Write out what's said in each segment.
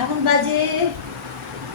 এখন বাজে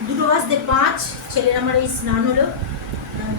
2:05। ছেলের আমার এই স্নান হলো।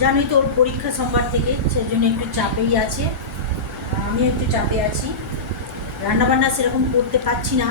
জানোই তো ওর পরীক্ষা সোমবার থেকে, সেই জন্য একটু চাপেই আছে, আমিও একটু চাপে আছি। রান্নাবান্না সেরকম করতে পারছি না,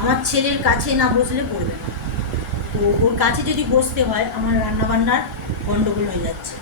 আমার ছেলের কাছে না বসলে পড়বে না, তো ওর কাছে যদি বসতে হয় আমার রান্নাবান্নার গণ্ডগোল হয়ে যাচ্ছে।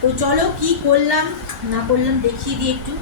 তো চলো কি করলাম না করলাম দেখিয়ে দিই একটু।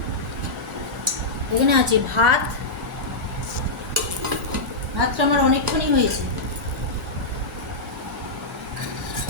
এখানে আছে ভাতটা আমার অনেকক্ষণই হয়েছে।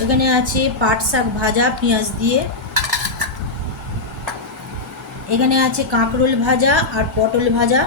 এখানে আছে পাট শাক ভাজা পেঁয়াজ দিয়ে, এখানে আছে কাঁকরোল ভাজা আর পটল ভাজা।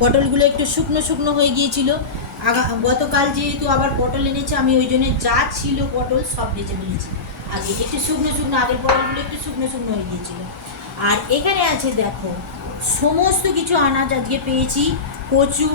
পটলগুলো একটু শুকনো শুকনো হয়ে গিয়েছিল, গতকাল যেহেতু আবার পটল এনেছে, আমি ওই জন্য যা ছিল পটল সব বেঁচে ফেলেছি আগে, একটু শুকনো শুকনো, আগের পটলগুলো একটু শুকনো শুকনো হয়ে গিয়েছিল। আর এখানে আছে দেখো সমস্ত কিছু আনাজ আজকে পেয়েছি, কচু,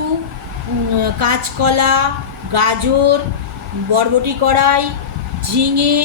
কাঁচকলা, গাজর, বরবটি কড়াই, ঝিঙে,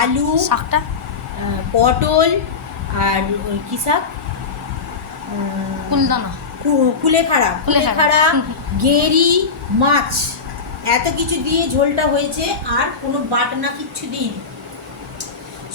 আলু, শাকটা পটল, আর ওই কী শাক, কুলদানা, কুলেখাড়া, গেঁড়ি, মাছ, এত কিছু দিয়ে ঝোলটা হয়েছে। আর কোনো বাটনা কিচ্ছু দিইনি,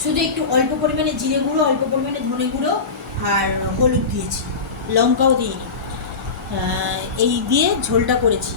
শুধু একটু অল্প পরিমাণে জিরে গুঁড়ো, অল্প পরিমাণে ধনে গুঁড়ো আর হলুদ দিয়েছি, লঙ্কাও দিইনি, এই দিয়ে ঝোলটা করেছি।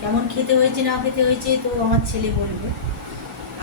কেমন খেতে হয়েছে না খেতে হয়েছে তো আমার ছেলে বলবে।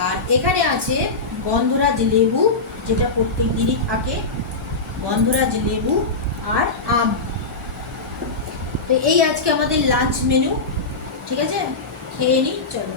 আর এখানে আছে গন্ধরাজ লেবু, যেটা প্রত্যেক দিনই থাকে, গন্ধরাজ লেবু আর আম। তো এই আজকে আমাদের লাঞ্চ মেনু, ঠিক আছে, খেয়ে নিই চলো।